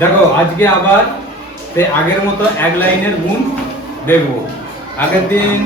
দেখো আজকে আবার সেই আগের মতো এক লাইনের গুণ দেখব। আগের দিন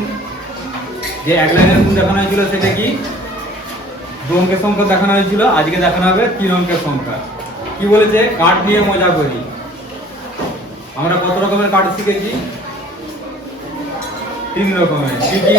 যে এক লাইনের গুণ দেখানো হয়েছিল সেটা কি 2 অঙ্কের সংখ্যা দেখানো হয়েছিল, আজকে দেখানো হবে 3 অঙ্কের সংখ্যা। কি বলেছে? কাঠ নিয়ে মজা করি। আমরা কত রকমের কাঠ শিখেছি? 3 রকমের। কি কি?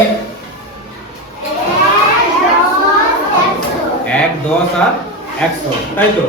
1, 10 আর 100, তাই তো?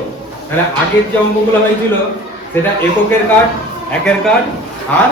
তাহলে আগের যে অঙ্কগুলো হয়েছিল সেটা এককের কাঠ, 1-এর কাঠ আর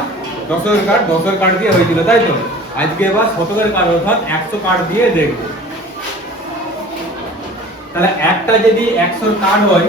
10-এর কাঠ, 10-এর কাঠ দিয়ে হয়েছিল, তাই তো? আজকে এবার শতকের কাঠ অর্থাৎ 100 কাঠ দিয়ে দেখব। তাহলে একটা যদি 100-এর কাঠ হয়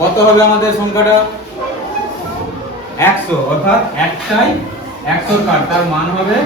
কত হবে আমাদের সংখ্যাটা? 100, অর্থাৎ একটাই 100-এর কাঠ, তার মান হবে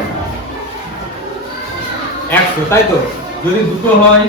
100, তাই তো? যদি দুটো হয়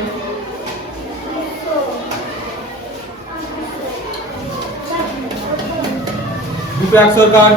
দুটো 100-এর কাঠ,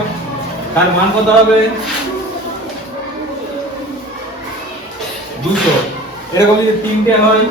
তার মান কত হবে? 200। এরকম যদি 3টে হয়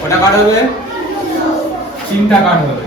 কটা কাঠ হবে? 3টা কাঠ হবে।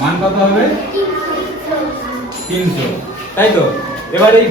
মান কত হবে? 300, তাই তো? এবার এই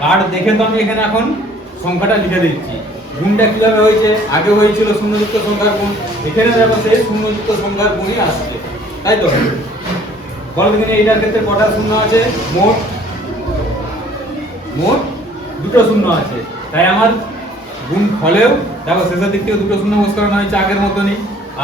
কাঠ দেখে তো আমি এখানে এখন সংখ্যাটা লিখে দিচ্ছি। গুণটা কিভাবে হয়েছে? আগে হয়েছিল শূন্যযুক্ত সংখ্যার গুণ, এখানে দেখো সেই শূন্যযুক্ত সংখ্যার গুণই আসছে, তাই তো? বলো দেখুন এইটার ক্ষেত্রে কটা শূন্য আছে? মোট দুটো শূন্য আছে। তাই আমার গুণ ফলেও দেখো শেষের দিক থেকে দুটো শূন্য বস করানো হয়েছে আগের মতনই।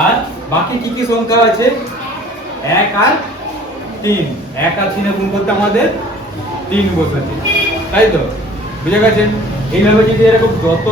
আর বাকি কি কি সংখ্যা আছে? 1 আর 3। 1 আর 3 গুণ করতে আমাদের 3 বসেছে, তাই তো? বুঝে গেছেন? এইভাবে যদি এরকম যত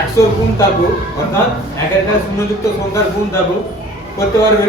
100 গুণ থাকুক, অর্থাৎ 1-এর কাছে শূন্যযুক্ত সংখ্যার গুণ থাকুক, করতে পারবে।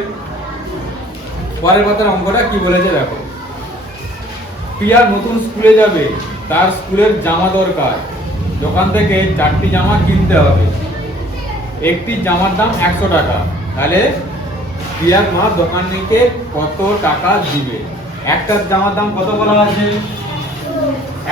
পরের কথার অঙ্কটা কি বলেছে দেখো। প্রিয়া নতুন স্কুলে যাবে, তার স্কুলের জামা দরকার। দোকান থেকে 4টি জামা কিনতে হবে, একটি জামার দাম 100 টাকা। তাহলে প্রিয়ার মা দোকানিকে কত টাকা দিবে? একটা জামার দাম কত বলা আছে?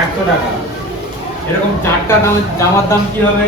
100 টাকা। এরকম 4টা জামার দাম কি হবে?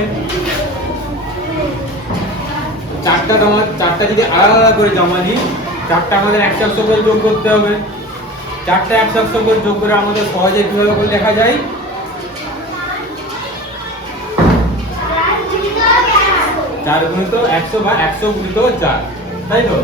4টা যদি আলাদা করে জামা নিই, 4টা আমাদের 100 করে যোগ করতে হবে। 4টা 100 করে যোগ করে আমাদের সহজে কিভাবে করে লেখা যায়? 4 গুণিত 100 বা 100 গুণিত 4, তাই তো?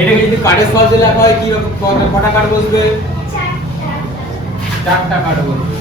এটাকে যদি কাঠের সাহায্যে লেখা হয় কি কটা কাঠ বসবে? 4টা কাঠ বসবে,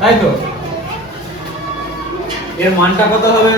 তাই তো? এর মানটা কত হবে?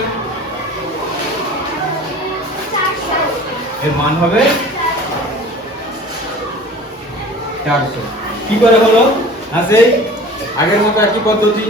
এর মান হবে 400। কি করে হলো? সেই আগের মতো একই পদ্ধতি।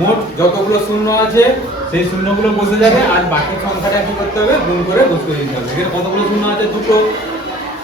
মোট যতগুলো শূন্য আছে সেই শূন্যগুলো বসে যাবে, আর বাকি সংখ্যাটা কি করতে হবে? গুণ করে বসে দিতে হবে। এখানে কতগুলো শূন্য আছে? দুটো।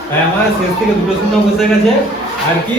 তাই আমার শেষ থেকে দুটো শূন্য বসে গেছে। আর কি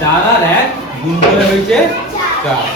4 আর 1 গুণ করে হয়েছে 4,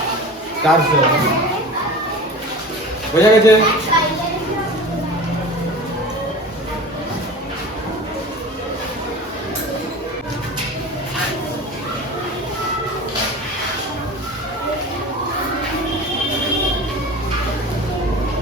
400। বোঝা গেছে?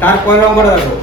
তারপরে অঙ্কটা দেখো।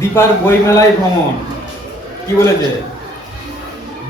দীপার বই মেলায় ভ্রমণ। কি বলেছে?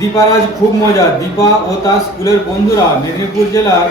দীপার আজ খুব মজা। দীপা ও তার স্কুলের বন্ধুরা মেদিনীপুর জেলার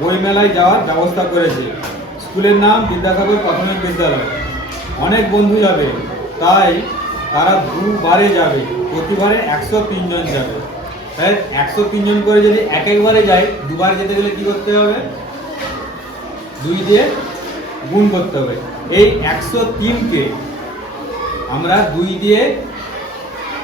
বই মেলায় যাওয়ার ব্যবস্থা করেছে। স্কুলের নাম বিদ্যাসাগর প্রাথমিক বিদ্যালয়। অনেক বন্ধু যাবে, তাই তারা দুবারে যাবে। প্রতিবারে 103 জন যাবে। তাই 103 জন করে যদি একবারে যায়, দুবার যেতে গেলে কি করতে হবে? 2 দিয়ে গুণ করতে হবে। এই 103কে আমরা 2 দিয়ে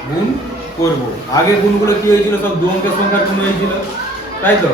গুণ করব। আগের গুণগুলো কি হয়েছিল? সব 2 অঙ্কের সংখ্যার গুণ হয়েছিল, তাই তো?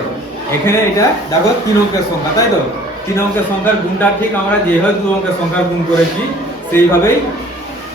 এখানে এটা দেখো 3 অঙ্কের সংখ্যা, তাই তো? 3 অঙ্কের সংখ্যার গুণটা ঠিক আমরা যেভাবে 2 অঙ্কের সংখ্যার গুণ করেছি সেইভাবেই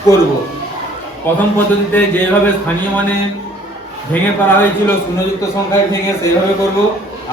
করব। প্রথম পদ্ধতিতে যেভাবে স্থানীয় মানে ভেঙে করা হয়েছিল শূন্যযুক্ত সংখ্যায় ভেঙে সেইভাবে করব।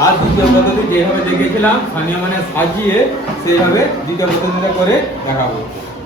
আর দ্বিতীয় পদ্ধতি যেভাবে দেখেছিলাম স্থানীয় মানে সাজিয়ে সেইভাবে দ্বিতীয় পদ্ধতিতে করে দেখাবো।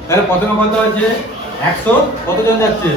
তাহলে প্রথমে কত আছে? 100 কতজন যাচ্ছে?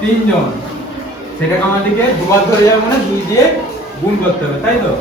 3 জন, সেটাকে আমাদেরকে দুবার ধরে যাবে মানে 2 দিয়ে গুণ করতে হবে, তাই তো?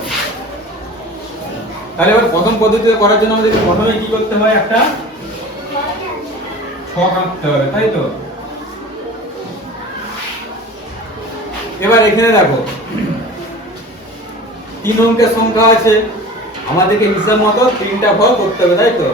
তাহলে এবার প্রথম পদ্ধতিতে করার জন্য আমাদেরকে প্রথমে কি করতে হয়, একটা ছক আঁকতে হবে, তাই তো? এবার এখানে দেখো 3 অঙ্কের সংখ্যা আছে, আমাদেরকে হিসাব মতো 3টা ঘর করতে হবে, তাই তো?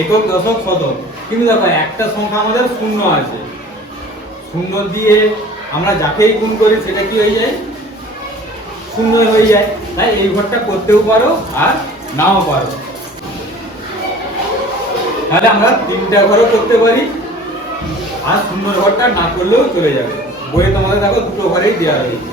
একক, দশক, শতক। কিন্তু দেখো একটা সংখ্যা আমাদের শূন্য আছে, শূন্য দিয়ে আমরা যাকেই গুণ করি সেটা কি হয়ে যায়, শূন্য হয়ে যায়। তাই এই ঘরটা করতেও পারো আর নাও পারো। তাহলে আমরা 3টা ঘরও করতে পারি, আর শূন্য ঘরটা না করলেও চলে যাবে। বইয়ে তোমাদের দেখো 2টো ঘরেই দেওয়া রয়েছে,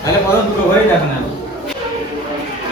তাহলে বলো 2টো ঘরেই দেখো না।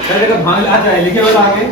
তাহলে এটা ভাঙলে আচ্ছা লিখে বলো আগে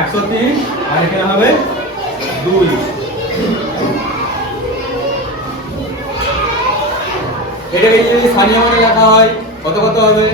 103 আর এখানে হবে 2। এটাকে যদি স্থানীয় মানে লেখা হয় কত কত হবে,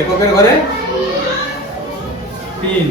এককের ঘরে 3,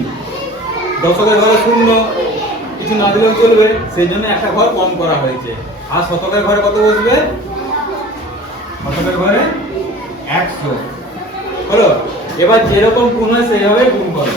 দশকের ঘরে 0, কিছু না দিলেও চলবে, সেই জন্য একটা ঘর কম করা হয়েছে। আর শতকের ঘরে কত বসবে, শতকের ঘরে 100 হলো। এবার যেরকম গুণ হয় সেইভাবে গুণ করো।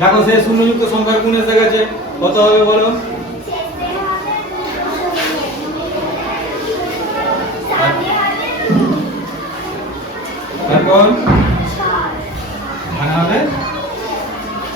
দেখো সেই শূন্যযুক্ত সংখ্যার গুণ এসে গেছে, কত হবে বলো, এখন মানে হবে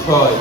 6।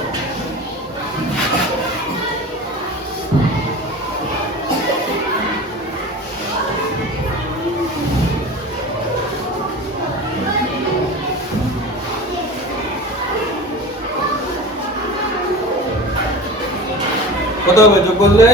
কত হবে যোগ করলে,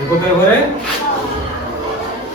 এককের ঘরে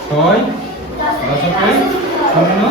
6, দশকে 0,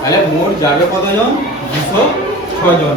তাহলে মোট যাবে কতজন, 206 জন।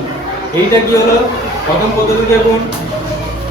এইটা কি হলো প্রথম পদ্ধতিতে গুণ।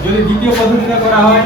যদি দ্বিতীয় পদ্ধতিতে করা হয়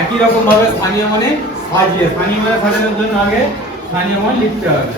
একই রকম ভাবে স্থানীয় মানে সাজিয়ে, স্থানীয় মানে সাজানোর জন্য আগে স্থানীয় মান লিখতে হবে।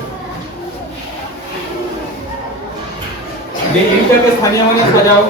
এইটাকে স্থানীয় মানে সাজাও,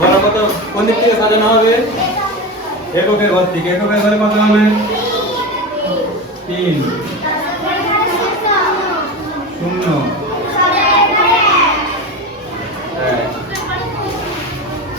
বলো কত, কোন দিক থেকে সাজানো হবে, এককের ঘর থেকে। এককের ঘরে কত হবে, 3, 0,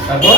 তারপর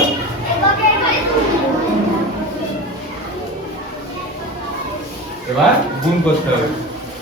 এবার গুণ করতে হবে।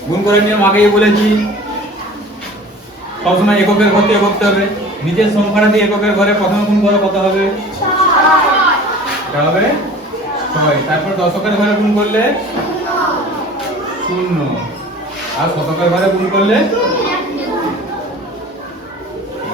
গুণ করার নিয়ম আগেই বলেছি, সবসময় এককের ঘর থেকে করতে হবে। নিচের সংখ্যাটা দিয়ে এককের ঘরে প্রথমে গুণ করো, কত হবে, 6 হবে 6। তারপর দশকের ঘরে গুণ করলে 0, আর শতকের ঘরে গুণ করলে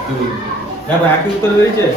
2। দেখো একই উত্তর বেরিয়েছে।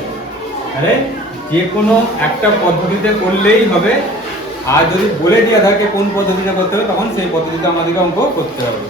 আরে যে কোনো একটা পদ্ধতিতে করলেই হবে, আর যদি বলে দেওয়া থাকে কোন পদ্ধতিতে করতে হবে তখন সেই পদ্ধতিতে আমাদেরকে অঙ্ক করতে হবে।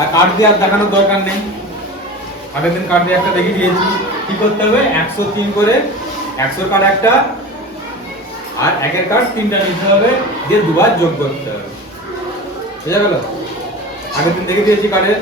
আর কার্ড দিয়ে আর দেখানোর দরকার নেই, আগের দিন কার্ড দিয়ে একটা দেখিয়ে দিয়েছি। কি করতে হবে, 103 করে 100 কার্ড একটা, আর একের কার্ড 3টা নিতে হবে, দিয়ে দুবার যোগ করতে হবে। বুঝা গেল? আগের দিন দেখে দিয়েছি কার্ডের